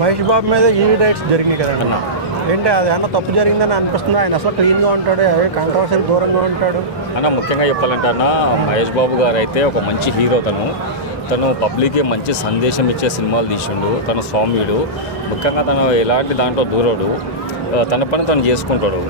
మహేష్ బాబు మీద ED rights జరిగినాయి కదండి, ఏంటి అది అన్న తప్పు జరిగిందని అనిపిస్తుంది? ఆయన అసలు క్లీన్గా ఉంటాడు, కంట్రవర్సీకి దూరంగా ఉంటాడు అన్న. ముఖ్యంగా చెప్పాలంటే అన్న, మహేష్ బాబు గారు అయితే ఒక మంచి హీరో. తను పబ్లిక్కి మంచి సందేశం ఇచ్చే సినిమాలు తీసిండు. తను సౌమ్యుడు. ముఖ్యంగా తను ఎలాంటి దాంట్లో దూరడు, తన పని తను చేసుకుంటాడు.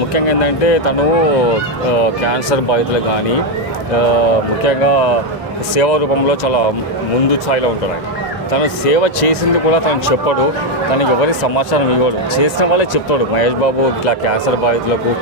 ముఖ్యంగా ఏంటంటే తను క్యాన్సర్ బాధితులు కానీ ముఖ్యంగా సేవా రూపంలో చాలా ముందు స్థాయిలో ఉంటాడు. తను సేవ చేసింది కూడా తను చెప్పడు, తనకి ఎవరికి సమాచారం ఇవ్వడు, చేసిన వాళ్ళే చెప్తాడు. మహేష్ బాబు ఇట్లా క్యాన్సర్ బాధితులకు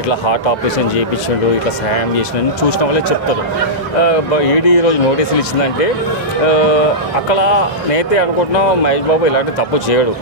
ఇట్లా హార్ట్ ఆపరేషన్ చేయించిండు, ఇట్లా సహాయం చేసిన చూసిన వాళ్ళే చెప్తారు. ఈడీ ఈరోజు నోటీసులు ఇచ్చిందంటే అక్కడ నేనైతే అనుకుంటున్నా మహేష్ బాబు ఇలాంటి తప్పు చేయడు.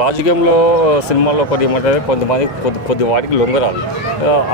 రాజకీయంలో సినిమాల్లో కొన్ని ఏమంటారు, కొంతమంది కొద్ది వాటికి లొంగరాలు,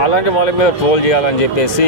అలాంటి వాళ్ళ మీద ట్రోల్ చేయాలని చెప్పేసి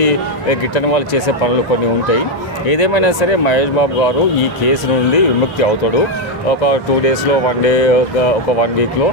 గిట్టని వాళ్ళు చేసే పనులు కొన్ని ఉంటాయి. ఏదేమైనా సరే మహేష్ బాబు గారు ఈ కేసు నుండి విముక్తి అవుతాడు. ఒక 2 డేస్లో 1 డే ఒక 1 వీక్లో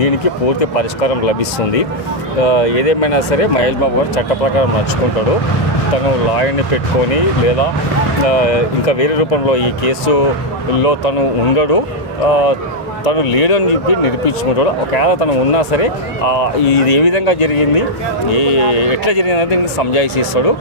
దీనికి పూర్తి పరిష్కారం లభిస్తుంది. ఏదేమైనా సరే మహేష్ బాబు గారు చట్ట ప్రకారం నడుచుకుంటాడు. తను లాయర్ని పెట్టుకొని లేదా ఇంకా వేరే రూపంలో ఈ కేసులో తను ఉండడు, తను లేడని చెప్పి నిరూపించుకుంటాడు. ఒకవేళ తను ఉన్నా సరే ఇది ఏ విధంగా జరిగింది, ఎట్లా జరిగింది అనేది సంజాయిషి ఇస్తాడు.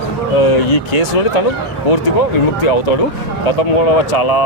ఈ కేసు నుండి తను పూర్తిగా విముక్తి అవుతాడు. గతంలో చాలా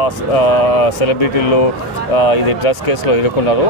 సెలబ్రిటీలు ఇది డ్రగ్స్ కేసులో ఎదుర్కొన్నారు,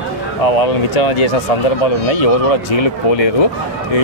వాళ్ళని విచారణ చేసిన సందర్భాలు ఉన్నాయి. ఎవరు కూడా జైలుకి పోలేరు.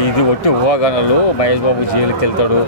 ఇది ఒట్టి ఊహాగానాలు. మహేష్ బాబు జైలుకి వెళ్తాడు,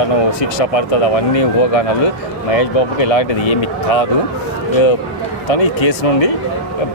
తను శిక్ష పడుతుంది, అవన్నీ ఊహాగానాలు. మహేష్ బాబుకి ఇలాంటిది ఏమి కాదు. తను ఈ కేసు నుండి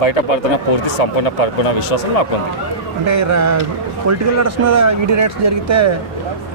బయటపడుతున్న పూర్తి సంపూర్ణ పరిపూర్ణ విశ్వాసం నాకు ఉంది. అంటే పొలిటికల్ లీడర్స్ మీద ఈడీ రైట్స్ జరిగితే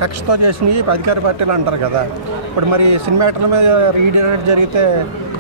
కక్షతో చేసినవి అధికార పార్టీలు అంటారు కదా, ఇప్పుడు మరి సినిమా యాక్టర్ల మీద ఈడీ రైట్స్ జరిగితే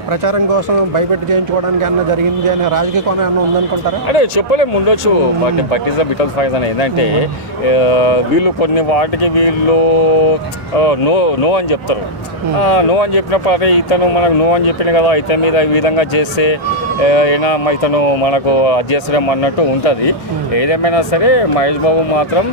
ప్రచారం కోసం భయపెట్టి చేయించుకోవడానికి అన్న జరిగింది అనే రాజకీయ కోణం అన్న ఉందనుకుంటారా? అంటే చెప్పలేము, ఉండొచ్చు. But is the bit of phase అని ఏంటంటే వీళ్ళు కొన్ని వాటికి వీళ్ళు నో అని చెప్తారు. నో అని చెప్పినప్పుడు అదే ఇతను మనకు నో అని చెప్పిన కదా, ఇతని మీద ఈ విధంగా చేస్తే అయినా ఇతను మనకు అధ్యక్షుడం అన్నట్టు ఉంటుంది. ఏదేమైనా సరే మహేష్ బాబు మాత్రం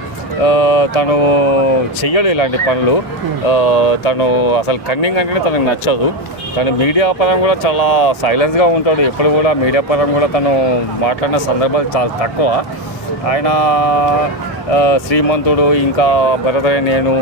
తను చెయ్యడు ఇలాంటి పనులు. తను అసలు కన్నింగ్ అంటేనే తనకు నచ్చదు. తను మీడియా పరంగా కూడా చాలా సైలెన్స్గా ఉంటాడు. ఎప్పుడు కూడా మీడియా పరంగా కూడా తను మాట్లాడిన సందర్భాలు చాలా తక్కువ. ఆయన శ్రీమంతుడు, ఇంకా భరతయ్య నేను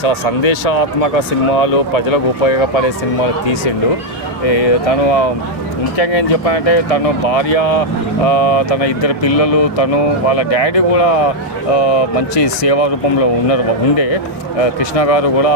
చాలా సందేశాత్మక సినిమాలు, ప్రజలకు ఉపయోగపడే సినిమాలు తీసిండు. తను ముఖ్యంగా ఏం చెప్పాలంటే తను భార్య, తన 2 పిల్లలు, తను వాళ్ళ డాడీ కూడా మంచి సేవా రూపంలో ఉండే కృష్ణ గారు కూడా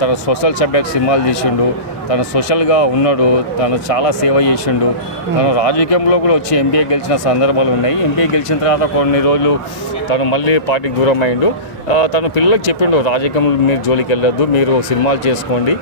తన సోషల్ సబ్జెక్ట్ సినిమాలు తీసిండు. తను సోషల్గా ఉన్నాడు, తను చాలా సేవ చేసిండు. తను రాజకీయంలో కూడా వచ్చి ఎంపీ గెలిచిన సందర్భాలు ఉన్నాయి. ఎంపీ గెలిచిన తర్వాత కొన్ని రోజులు తను మళ్ళీ పార్టీకి దూరం అయ్యిండు. తను పిల్లలకు చెప్పిండు, రాజకీయంలో మీరు జోలికి వెళ్ళొద్దు, మీరు సినిమాలు చేసుకోండి,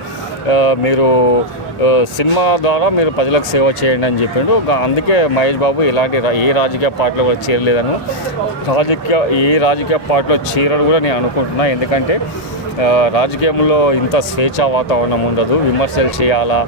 మీరు సినిమా ద్వారా మీరు ప్రజలకు సేవ చేయండి అని చెప్పిండు. అందుకే మహేష్ బాబు ఇలాంటి ఏ రాజకీయ పార్టీలో కూడా చేరలేదను, ఏ రాజకీయ పార్టీలో చేరడు కూడా నేను అనుకుంటున్నా. ఎందుకంటే రాజకీయంలో ఇంత స్వేచ్ఛా వాతావరణం ఉండదు, విమర్శలు చేయాలా,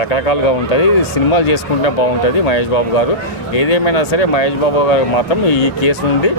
రకరకాలుగా ఉంటుంది. సినిమాలు చేసుకుంటే బాగుంటుంది మహేష్ బాబు గారు. ఏదేమైనా సరే మహేష్ బాబు గారు మాత్రం ఈ కేసు నుండి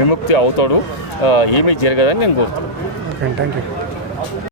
విముక్తి అవుతాడు, ఏమీ జరగదని నేను కోరుతాను. Thank you.